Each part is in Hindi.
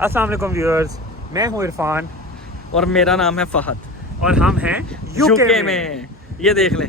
अस्सलाम वालेकुम व्यूअर्स, मैं हूं इरफान और मेरा नाम है फहद और हम हैं यूके में। ये देख लें।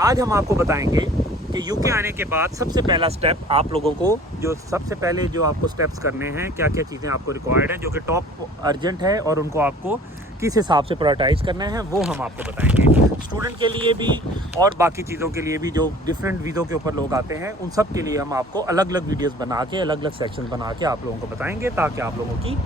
आज हम आपको बताएंगे कि यूके आने के बाद सबसे पहला स्टेप आप लोगों को सबसे पहले जो आपको स्टेप्स करने हैं, क्या क्या चीज़ें आपको रिक्वायर्ड है जो कि टॉप अर्जेंट है और उनको आपको किस हिसाब से प्रायोरिटाइज करना है, वो हम आपको बताएंगे। स्टूडेंट के लिए भी और बाकी चीज़ों के लिए भी, जो डिफरेंट वीज़ों के ऊपर लोग आते हैं, उन सब के लिए हम आपको अलग अलग वीडियोस बना के, अलग अलग सेक्शन बना के आप लोगों को बताएंगे, ताकि आप लोगों की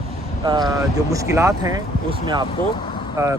जो मुश्किलात हैं उसमें आपको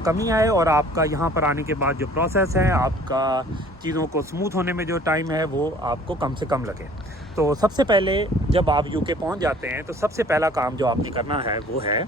कमी आए और आपका यहाँ पर आने के बाद जो प्रोसेस है, आपका चीज़ों को स्मूथ होने में जो टाइम है वो आपको कम से कम लगे। तो सबसे पहले जब आप यूके पहुँच जाते हैं तो सबसे पहला काम जो आपने करना है वो है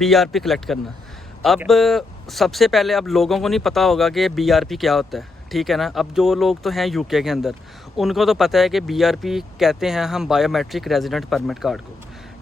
BRP कलेक्ट करना। अब सबसे पहले अब लोगों को नहीं पता होगा कि BRP क्या होता है, ठीक है ना। अब जो लोग तो हैं यूके के अंदर, उनको तो पता है कि BRP कहते हैं हम बायोमेट्रिक रेजिडेंट परमिट कार्ड को,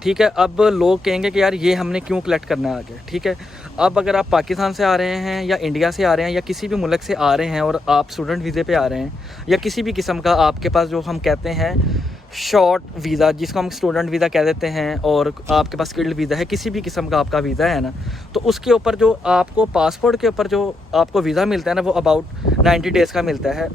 ठीक है। अब लोग कहेंगे कि यार ये हमने क्यों कलेक्ट करना है आगे, ठीक है। अब अगर आप पाकिस्तान से आ रहे हैं या इंडिया से आ रहे हैं या किसी भी मुल्क से आ रहे हैं और आप स्टूडेंट वीज़े पे आ रहे हैं, या किसी भी किस्म का आपके पास जो हम कहते हैं शॉर्ट वीज़ा, जिसको हम स्टूडेंट वीज़ा कह देते हैं, और आपके पास स्किल्ड वीज़ा है, किसी भी किस्म का आपका वीज़ा है ना, तो उसके ऊपर जो आपको पासपोर्ट के ऊपर जो आपको वीज़ा मिलता है ना, वो अबाउट 90 डेज़ का मिलता है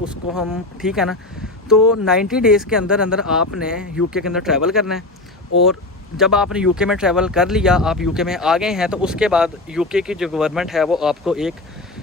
उसको हम, ठीक है ना। तो 90 डेज़ के अंदर अंदर आपने यूके के अंदर ट्रैवल करना है, और जब आपने यूके में ट्रैवल कर लिया, आप यूके में आ गए हैं, तो उसके बाद यूके की जो गवर्नमेंट है वो आपको एक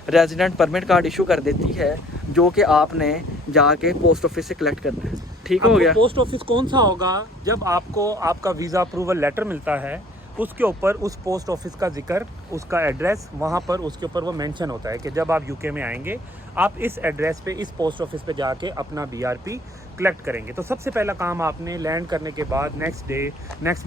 रेजिडेंट परमिट कार्ड इशू कर देती है, जो कि आपने जाके पोस्ट ऑफिस से कलेक्ट करना है, ठीक हो गया। पोस्ट ऑफिस कौन सा होगा? जब आपको आपका वीज़ा अप्रूवल लेटर मिलता है, उसके ऊपर उस पोस्ट ऑफिस का जिक्र, उसका एड्रेस वहाँ पर उसके ऊपर वो मेंशन होता है कि जब आप यूके में आएंगे आप इस एड्रेस पे, इस पोस्ट ऑफिस पे जाके अपना BRP कलेक्ट करेंगे। तो सबसे पहला काम आपने लैंड करने के बाद नेक्स्ट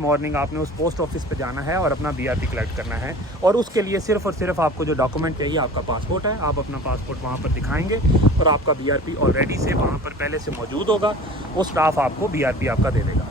मॉर्निंग आपने उस पोस्ट ऑफिस पे जाना है और अपना BRP कलेक्ट करना है। और उसके लिए सिर्फ़ और सिर्फ आपको जो डॉक्यूमेंट चाहिए, आपका पासपोर्ट है। आप अपना पासपोर्ट वहाँ पर दिखाएंगे और आपका BRP ऑलरेडी से वहाँ पर पहले से मौजूद होगा, वो स्टाफ आपको BRP आपका दे देगा।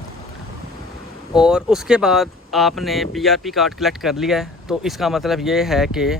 और उसके बाद आपने BRP कार्ड कलेक्ट कर लिया है, तो इसका मतलब ये है कि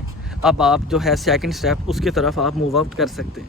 अब आप जो है सेकंड स्टेप उसकी तरफ आप मूव आउट कर सकते हैं,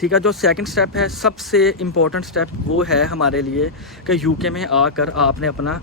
ठीक है। जो सेकंड स्टेप है, सबसे इम्पोर्टेंट स्टेप वो है हमारे लिए कि यूके में आकर आपने अपना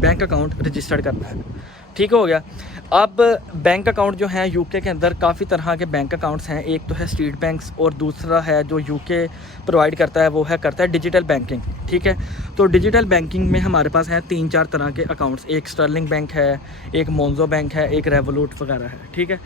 बैंक अकाउंट रजिस्टर्ड करना है, ठीक हो गया। अब बैंक अकाउंट जो है यूके के अंदर काफ़ी तरह के बैंक अकाउंट्स हैं। एक तो है स्ट्रीट बैंक्स और दूसरा है जो यूके प्रोवाइड करता है, वो करता है डिजिटल बैंकिंग, ठीक है। तो डिजिटल बैंकिंग में हमारे पास है 3-4 तरह के अकाउंट्स। एक स्टर्लिंग बैंक है, एक मोन्जो बैंक है, एक रेवोलूट वगैरह है, ठीक है।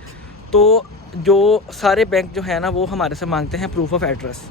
तो जो सारे बैंक जो है ना, वो हमारे से मांगते हैं प्रूफ ऑफ एड्रेस।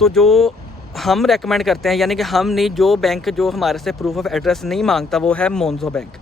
तो जो हम रेकमेंड करते हैं, यानी कि हम नहीं, जो बैंक जो हमारे से प्रूफ ऑफ एड्रेस नहीं मांगता वो है मोन्जो बैंक,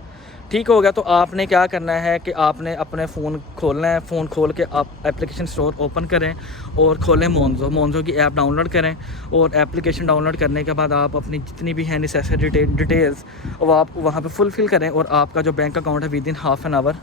ठीक हो गया। तो आपने क्या करना है कि आपने अपने फ़ोन खोलना है, फ़ोन खोल के आप एप्लीकेशन स्टोर ओपन करें और खोलें मोन्जो की ऐप डाउनलोड करें। और एप्लीकेशन डाउनलोड करने के बाद आप अपनी जितनी भी हैं नेसेसरी डिटेल्स वो आप वहाँ पे फुलफ़िल करें, और आपका जो बैंक अकाउंट है विदिन हाफ एन आवर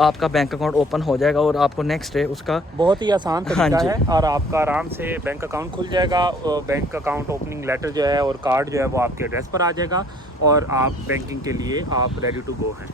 आपका बैंक अकाउंट ओपन हो जाएगा, और आपको नेक्स्ट डे उसका बहुत ही आसान तरीका हाँ जी। है और आपका आराम से बैंक अकाउंट खुल जाएगा। बैंक अकाउंट ओपनिंग लेटर जो है और कार्ड जो है वो आपके एड्रेस पर आ जाएगा और आप बैंकिंग के लिए आप रेडी टू गो हैं।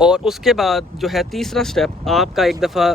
और उसके बाद जो है तीसरा स्टेप, आपका एक दफ़ा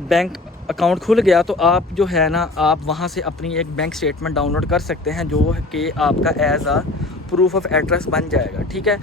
बैंक अकाउंट खुल गया तो आप जो है ना, आप वहाँ से अपनी एक बैंक स्टेटमेंट डाउनलोड कर सकते हैं, जो कि आपका as a proof of address बन जाएगा, ठीक है।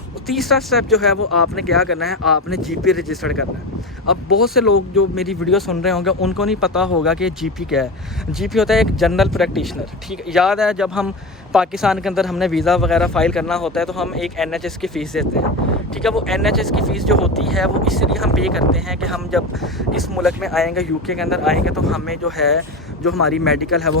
तीसरा स्टेप जो है वो आपने क्या करना है, आपने GP रजिस्टर्ड करना है। अब बहुत से लोग जो मेरी वीडियो सुन रहे होंगे उनको नहीं पता होगा कि GP क्या है। GP होता है एक जनरल प्रैक्टिशनर, ठीक है। याद है जब हम पाकिस्तान के अंदर हमने वीज़ा वगैरह फ़ाइल करना होता है तो हम एक NHS की फ़ीस देते हैं, ठीक है। वो NHS की फ़ीस जो होती है वो इसलिए हम पे करते हैं कि हम जब इस मुल्क में आएंगे, यूके के अंदर आएंगे, तो हमें जो है, जो हमारी मेडिकल है वो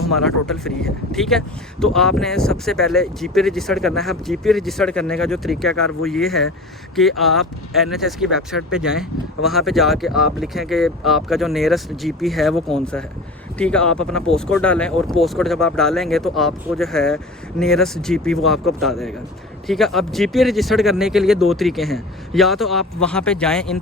हमारा टोटल फ्री है, ठीक है। तो आपने सबसे पहले GP रजिस्टर्ड करना है। अब GP रजिस्टर्ड करने का जो तरीक़ाकार वो ये है कि आप NHS की वेबसाइट पे जाएं, वहाँ पे जाके आप लिखें कि आपका जो नियरेस्ट GP है वो कौन सा है, ठीक है। आप अपना पोस्ट कोड डालें, और पोस्ट कोड जब आप डालेंगे तो आपको जो है नियरेस्ट GP वो आपको बता देगा, ठीक है। अब GP रजिस्टर्ड करने के लिए 2 तरीके हैं। या तो आप वहाँ पे जाएं इन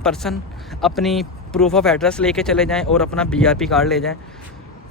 पर्सन, अपनी प्रूफ ऑफ एड्रेस लेके चले जाएं और अपना BRP कार्ड ले जाएं,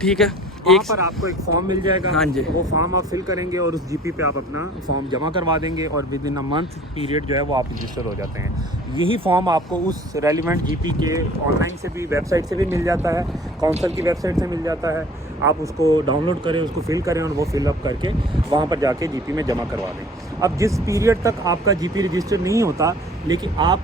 ठीक है। वहाँ पर आपको एक फॉर्म मिल जाएगा, हाँ जी। वो फॉर्म आप फिल करेंगे और उस GP पे आप अपना फॉर्म जमा करवा देंगे और with in a month period जो है वो आप रजिस्टर हो जाते हैं। यही फॉर्म आपको उस रेलिवेंट GP के ऑनलाइन से भी, वेबसाइट से भी मिल जाता है, काउंसिल की वेबसाइट से मिल जाता है, आप उसको डाउनलोड करें, उसको फिल करें और वो फिलअप करके वहाँ पर जाके जीपी में जमा करवा दें। अब जिस पीरियड तक आपका जीपी रजिस्टर नहीं होता लेकिन आप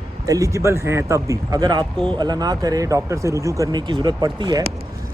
एलिजिबल हैं, तब भी अगर आपको अल्लाह ना करे डॉक्टर से रुजू करने की ज़रूरत पड़ती है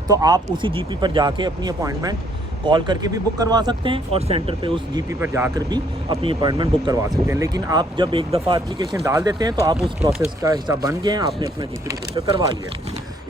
तो आप उसी जीपी पर जाके अपनी अपॉइंटमेंट कॉल करके भी बुक करवा सकते हैं और सेंटर पे उस जीपी पर जाकर भी अपनी अपॉइंटमेंट बुक करवा सकते हैं। लेकिन आप जब एक दफ़ा एप्लीकेशन डाल देते हैं तो आप उस प्रोसेस का हिस्सा बन गए हैं, आपने अपना जीपी रजिस्टर करवा लिया।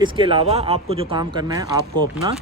इसके अलावा आपको जो काम करना है, आपको अपना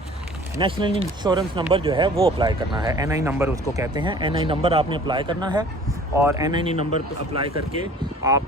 नेशनल इंश्योरेंस नंबर जो है वो अप्लाई करना है। NI नंबर उसको कहते हैं। NI नंबर आपने अप्लाई करना है और NI नंबर अप्लाई करके आप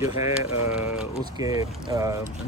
जो है उसके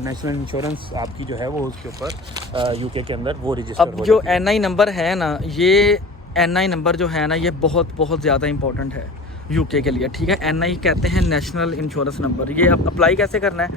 नेशनल इंश्योरेंस आपकी जो है वो उसके ऊपर UK के अंदर वो रजिस्टर अब जो NI नंबर है ना, ये NI नंबर जो है ना, ये बहुत बहुत ज़्यादा इंपॉर्टेंट है UK के लिए, ठीक है। NI कहते हैं नेशनल इंश्योरेंस नंबर। ये अब अप्लाई कैसे करना है,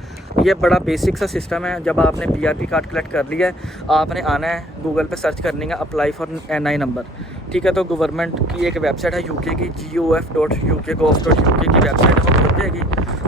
ये बड़ा बेसिक सा सिस्टम है। जब आपने BRP कार्ड कलेक्ट कर लिया है, आपने आना है गूगल पे सर्च करनी है अप्लाई फॉर NI नंबर, ठीक है। तो गवर्नमेंट की एक वेबसाइट है UK की, gof.uk.gov.uk की वेबसाइट है, वो खुल जाएगी।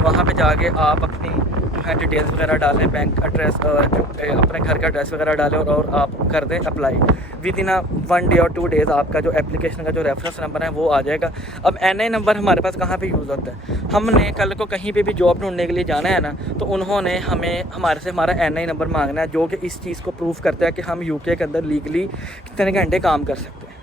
वहाँ पे जाके आप अपनी जो है डिटेल्स वगैरह डालें, बैंक एड्रेस, अपने घर का एड्रेस वगैरह डालें और आप कर दें अप्लाई। विद इन 1 डे और 2 डेज़ आपका जो एप्लीकेशन का जो रेफरेंस नंबर है वो आ जाएगा। अब NI नंबर हमारे पास कहाँ पे यूज़ होता है, हमने कल को कहीं पे भी जॉब ढूंढने के लिए जाना है ना, तो उन्होंने हमें हमारे से हमारा NI नंबर मांगना है, जो कि इस चीज़ को प्रूव करता है कि हम UK के अंदर लीगली कितने घंटे काम कर सकते हैं,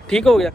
ठीक हो गया।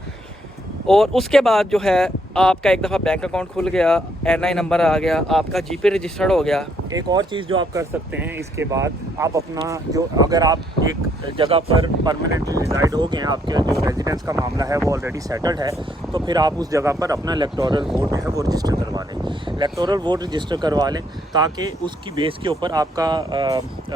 और उसके बाद जो है आपका एक दफ़ा बैंक अकाउंट खुल गया, NI नंबर आ गया, आपका GP रजिस्टर्ड हो गया। एक और चीज़ जो आप कर सकते हैं इसके बाद, आप अपना जो अगर आप एक जगह पर परमानेंटली रिजाइड हो गए हैं, आपके जो रेजिडेंस का मामला है वो ऑलरेडी सेटल्ड है, तो फिर आप उस जगह पर अपना इलेक्टोरल वोट जो है वो रजिस्टर करवा लें। इलेक्टोरल वोट रजिस्टर करवा लें ताकि उसकी बेस के ऊपर आपका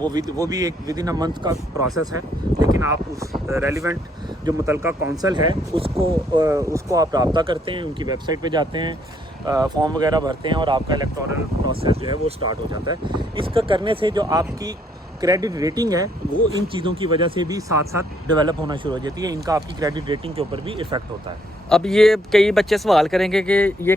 वो भी एक विद इन अ मंथ का प्रोसेस है, लेकिन आप उस रेलिवेंट जो मुतलका कौंसल है उसको आप रब्ता करते हैं, उनकी वेबसाइट पे जाते हैं, फॉर्म वगैरह भरते हैं और आपका इलेक्टोरल प्रोसेस जो है वो स्टार्ट हो जाता है। इसका करने से जो आपकी क्रेडिट रेटिंग है वो इन चीज़ों की वजह से भी साथ साथ डेवलप होना शुरू हो जाती है। इनका आपकी क्रेडिट रेटिंग के ऊपर भी इफ़ेक्ट होता है। अब ये कई बच्चे सवाल करेंगे कि ये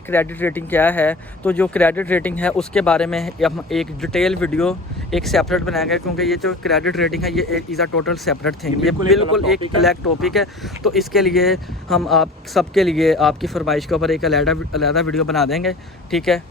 क्रेडिट रेटिंग क्या है, तो जो क्रेडिट रेटिंग है उसके बारे में हम एक डिटेल वीडियो एक सेपरेट बनाएंगे, क्योंकि ये जो क्रेडिट रेटिंग है ये is a total separate thing, ये बिल्कुल एक अलग टॉपिक है। तो इसके लिए हम आप सबके लिए आपकी फरमाइश के ऊपर एक अलग वीडियो बना देंगे, ठीक है।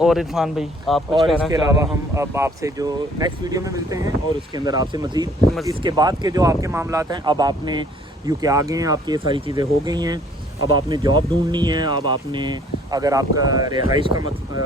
और इरफान भाई आप और इसके अलावा हम अब आपसे जो नेक्स्ट वीडियो में मिलते हैं और उसके अंदर आपसे मज़ीद इसके बाद के जो आपके मामलात हैं, अब आपने UK आ गए हैं, आपकी ये सारी चीज़ें हो गई हैं, अब आपने जॉब ढूंढनी है, अब आपने अगर आपका रिहाइश का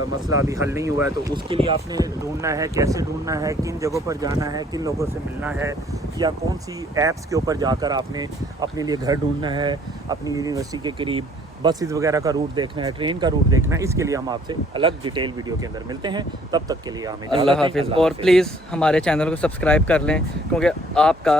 मसला अभी हल नहीं हुआ है तो उसके लिए आपने ढूंढना है, कैसे ढूंढना है, किन जगहों पर जाना है, किन लोगों से मिलना है, या कौन सी ऐप्स के ऊपर जाकर आपने अपने लिए घर ढूंढना है, अपनी यूनिवर्सिटी के करीब बसेस वगैरह का रूट देखना है, ट्रेन का रूट देखना है। इसके लिए हम आपसे अलग डिटेल वीडियो के अंदर मिलते हैं। तब तक के लिए हमें अल्लाह हाफिज़। और प्लीज़ हमारे चैनल को सब्सक्राइब कर लें, क्योंकि आपका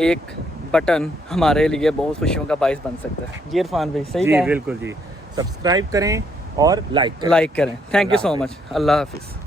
एक बटन हमारे लिए बहुत खुशियों का बाइस बन सकता है। जी इरफान भाई सही जी बिल्कुल जी, सब्सक्राइब करें और लाइक करें। Thank you so much. अल्लाह हाफिज़।